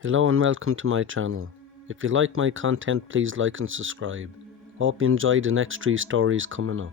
Hello and welcome to my channel. If you like my content, please like and subscribe. Hope you enjoy the next 3 stories coming up.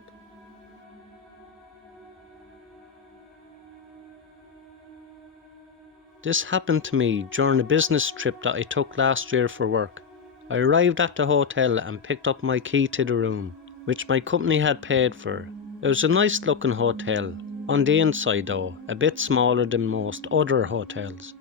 This happened to me during a business trip that I took last year for work. I arrived at the hotel and picked up my key to the room, which my company had paid for. It was a nice looking hotel, on the inside though, a bit smaller than most other hotels.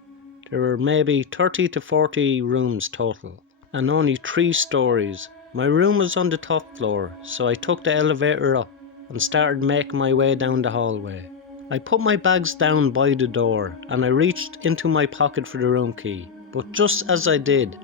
There were maybe 30 to 40 rooms total, and only 3 stories. My room was on the top floor, so I took the elevator up and started making my way down the hallway. I put my bags down by the door and I reached into my pocket for the room key, but just as I did,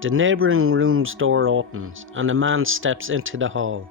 the neighbouring room's door opens and a man steps into the hall.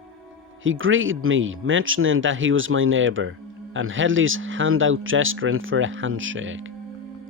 He greeted me, mentioning that he was my neighbour, and held his hand out gesturing for a handshake.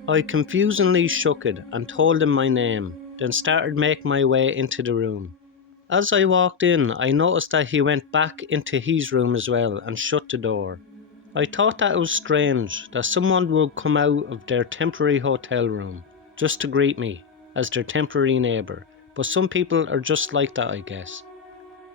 I confusingly shook it and told him my name, then started making my way into the room. As I walked in, I noticed that he went back into his room as well and shut the door. I thought that it was strange that someone would come out of their temporary hotel room just to greet me as their temporary neighbour, but some people are just like that, I guess.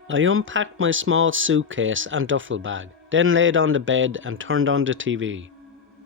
I unpacked my small suitcase and duffel bag, then laid on the bed and turned on the TV.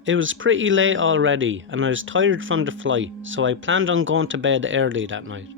It was pretty late already and I was tired from the flight, so I planned on going to bed early that night.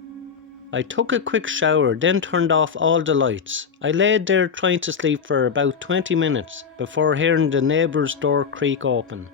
I took a quick shower, then turned off all the lights. I laid there trying to sleep for about 20 minutes before hearing the neighbour's door creak open,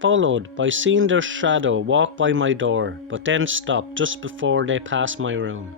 followed by seeing their shadow walk by my door but then stop just before they passed my room.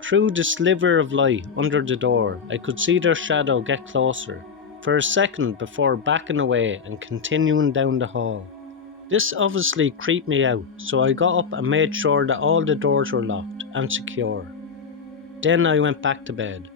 Through the sliver of light under the door, I could see their shadow get closer for a second before backing away and continuing down the hall. This obviously creeped me out, so I got up and made sure that all the doors were locked and secure. Then I went back to bed.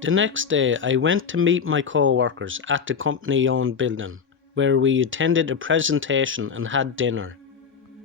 The next day I went to meet my co-workers at the company-owned building, where we attended a presentation and had dinner.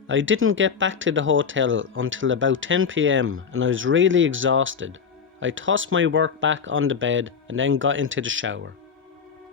I didn't get back to the hotel until about 10 PM and I was really exhausted. I tossed my work back on the bed and then got into the shower.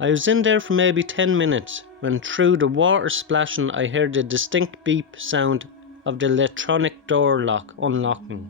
I was in there for maybe 10 minutes when through the water splashing I heard the distinct beep sound of the electronic door lock unlocking.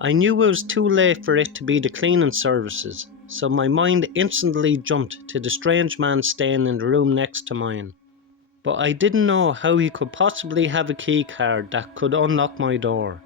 I knew it was too late for it to be the cleaning services, so my mind instantly jumped to the strange man staying in the room next to mine. But I didn't know how he could possibly have a key card that could unlock my door.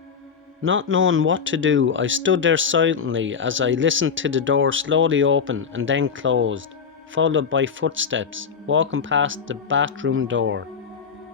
Not knowing what to do, I stood there silently as I listened to the door slowly open and then closed, followed by footsteps walking past the bathroom door.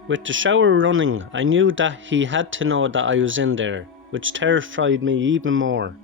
With the shower running, I knew that he had to know that I was in there, which terrified me even more.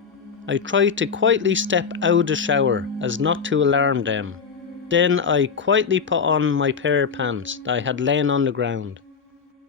I tried to quietly step out of the shower as not to alarm them. Then I quietly put on my pair of pants that I had lain on the ground.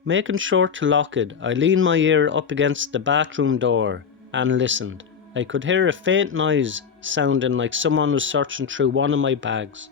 Making sure to lock it, I leaned my ear up against the bathroom door and listened. I could hear a faint noise sounding like someone was searching through one of my bags.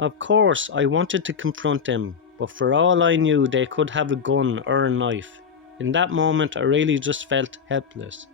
Of course, I wanted to confront them, but for all I knew they could have a gun or a knife. In that moment I really just felt helpless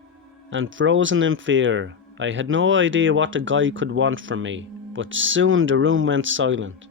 and frozen in fear. I had no idea what the guy could want from me, but soon the room went silent.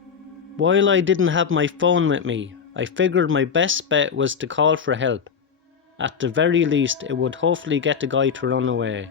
While I didn't have my phone with me, I figured my best bet was to call for help. At the very least, it would hopefully get the guy to run away.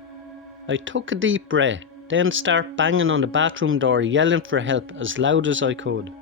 I took a deep breath, then started banging on the bathroom door, yelling for help as loud as I could.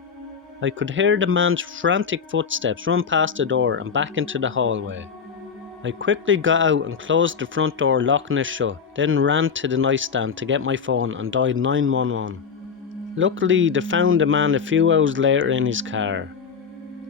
I could hear the man's frantic footsteps run past the door and back into the hallway. I quickly got out and closed the front door, locking it shut, then ran to the nightstand to get my phone and dialed 911. Luckily, they found the man a few hours later in his car.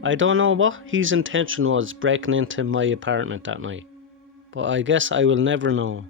I don't know what his intention was breaking into my apartment that night, but I guess I will never know.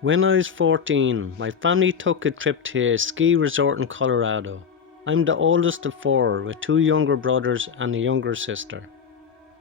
When I was 14, my family took a trip to a ski resort in Colorado. I'm the oldest of 4, with 2 younger brothers and a younger sister,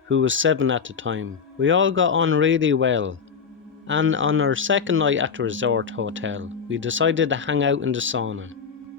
who was 7 at the time. We all got on really well, and on our second night at the resort hotel, we decided to hang out in the sauna.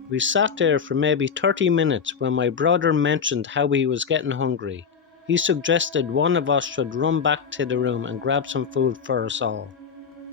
We sat there for maybe 30 minutes when my brother mentioned how he was getting hungry. He suggested one of us should run back to the room and grab some food for us all.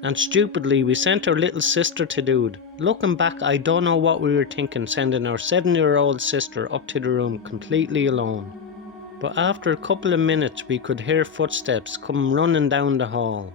And stupidly we sent our little sister to dude. Looking back, I don't know what we were thinking sending our 7-year-old sister up to the room completely alone. But after a couple of minutes we could hear footsteps come running down the hall.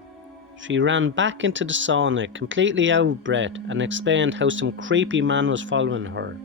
She ran back into the sauna completely out of breath and explained how some creepy man was following her.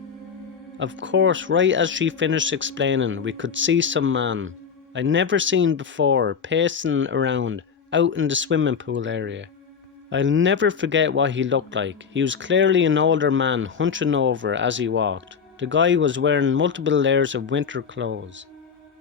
Of course, right as she finished explaining, we could see some man I'd never seen before pacing around out in the swimming pool area. I'll never forget what he looked like. He was clearly an older man hunching over as he walked. The guy was wearing multiple layers of winter clothes,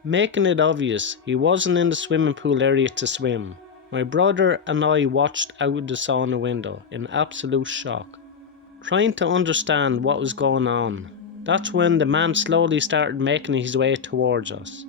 making it obvious he wasn't in the swimming pool area to swim. My brother and I watched out the sauna window in absolute shock, trying to understand what was going on. That's when the man slowly started making his way towards us.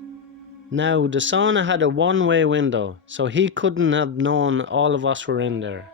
Now, the sauna had a one-way window, so he couldn't have known all of us were in there.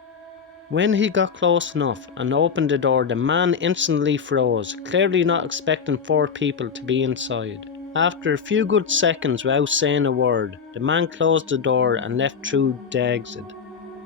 When he got close enough and opened the door, the man instantly froze, clearly not expecting 4 people to be inside. After a few good seconds without saying a word, the man closed the door and left through the exit.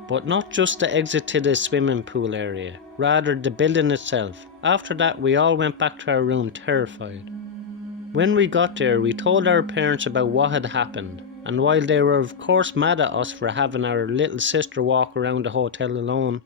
But not just the exit to the swimming pool area, rather the building itself. After that we all went back to our room terrified. When we got there we told our parents about what had happened, and while they were of course mad at us for having our little sister walk around the hotel alone,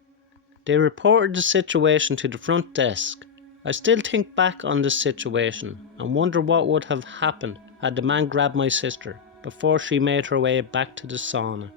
they reported the situation to the front desk. I still think back on this situation and wonder what would have happened had the man grabbed my sister before she made her way back to the sauna.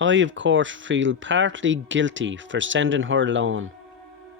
I of course feel partly guilty for sending her alone,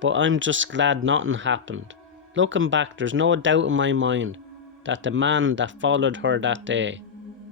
but I'm just glad nothing happened. Looking back, there's no doubt in my mind that the man that followed her that day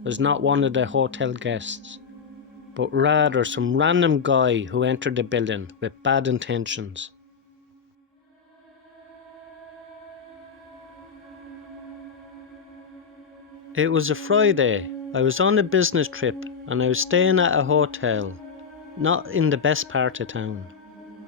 was not one of the hotel guests, but rather some random guy who entered the building with bad intentions. It was a Friday. I was on a business trip and I was staying at a hotel, not in the best part of town.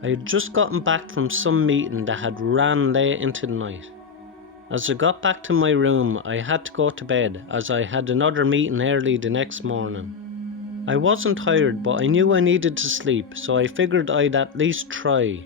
I had just gotten back from some meeting that had ran late into the night. As I got back to my room, I had to go to bed as I had another meeting early the next morning. I wasn't tired, but I knew I needed to sleep, so I figured I'd at least try.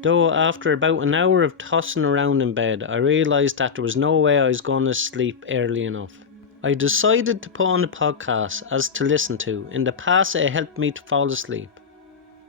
Though after about an hour of tossing around in bed, I realised that there was no way I was going to sleep early enough. I decided to put on a podcast as to listen to. In the past it helped me to fall asleep.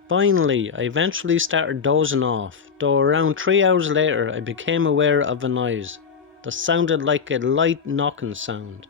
Finally, I eventually started dozing off, though around 3 hours later I became aware of a noise that sounded like a light knocking sound.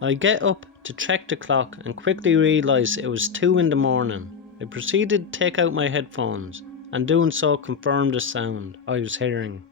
I get up to check the clock and quickly realised it was 2 in the morning. I proceeded to take out my headphones and doing so confirmed the sound I was hearing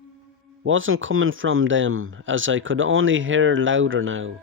wasn't coming from them, as I could only hear louder now.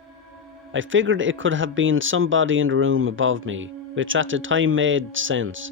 I figured it could have been somebody in the room above me, which at the time made sense,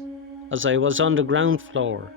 as I was on the ground floor.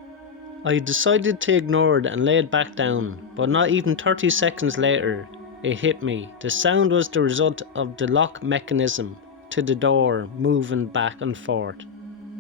I decided to ignore it and laid back down, but not even 30 seconds later, it hit me. The sound was the result of the lock mechanism to the door moving back and forth.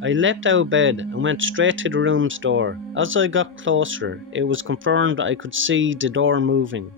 I leapt out of bed and went straight to the room's door. As I got closer, it was confirmed I could see the door moving,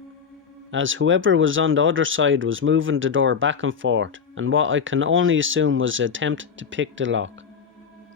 as whoever was on the other side was moving the door back and forth, and what I can only assume was an attempt to pick the lock.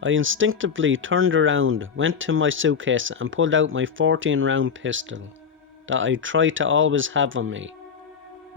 I instinctively turned around, went to my suitcase and pulled out my 14-round pistol that I try to always have on me.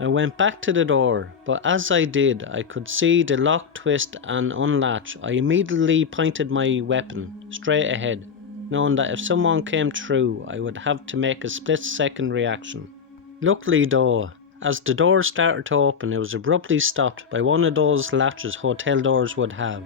I went back to the door, but as I did, I could see the lock twist and unlatch. I immediately pointed my weapon straight ahead, knowing that if someone came through, I would have to make a split-second reaction. Luckily though, as the door started to open, it was abruptly stopped by one of those latches hotel doors would have,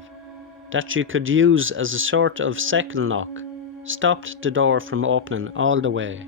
that you could use as a sort of second lock, stopped the door from opening all the way.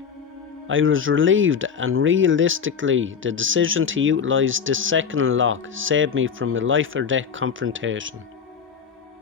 I was relieved, and realistically the decision to utilise this second lock saved me from a life or death confrontation.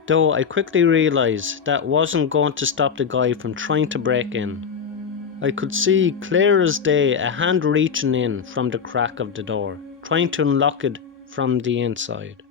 Though I quickly realised that wasn't going to stop the guy from trying to break in. I could see clear as day a hand reaching in from the crack of the door, trying to unlock it from the inside.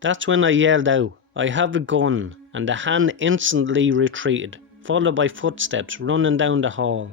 That's when I yelled out, "I have a gun," and the hand instantly retreated, followed by footsteps running down the hall.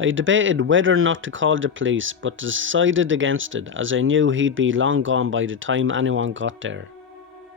I debated whether or not to call the police, but decided against it as I knew he'd be long gone by the time anyone got there.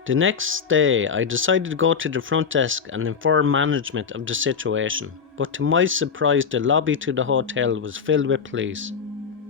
The next day I decided to go to the front desk and inform management of the situation, but to my surprise the lobby to the hotel was filled with police.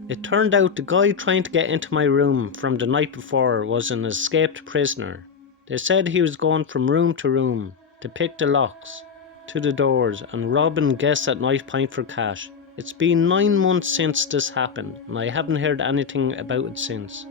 It turned out the guy trying to get into my room from the night before was an escaped prisoner. They said he was going from room to room to pick the locks to the doors and robbing guests at knife point for cash. It's been 9 months since this happened and I haven't heard anything about it since.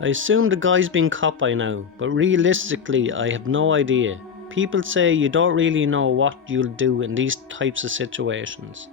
I assume the guy's been caught by now, but realistically I have no idea. People say you don't really know what you'll do in these types of situations.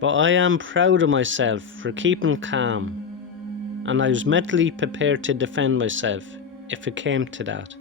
But I am proud of myself for keeping calm, and I was mentally prepared to defend myself if it came to that.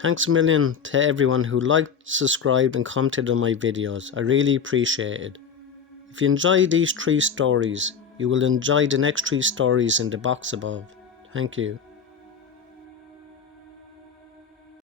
Thanks a million to everyone who liked, subscribed and commented on my videos. I really appreciate it. If you enjoy these 3 stories, you will enjoy the next 3 stories in the box above. Thank you.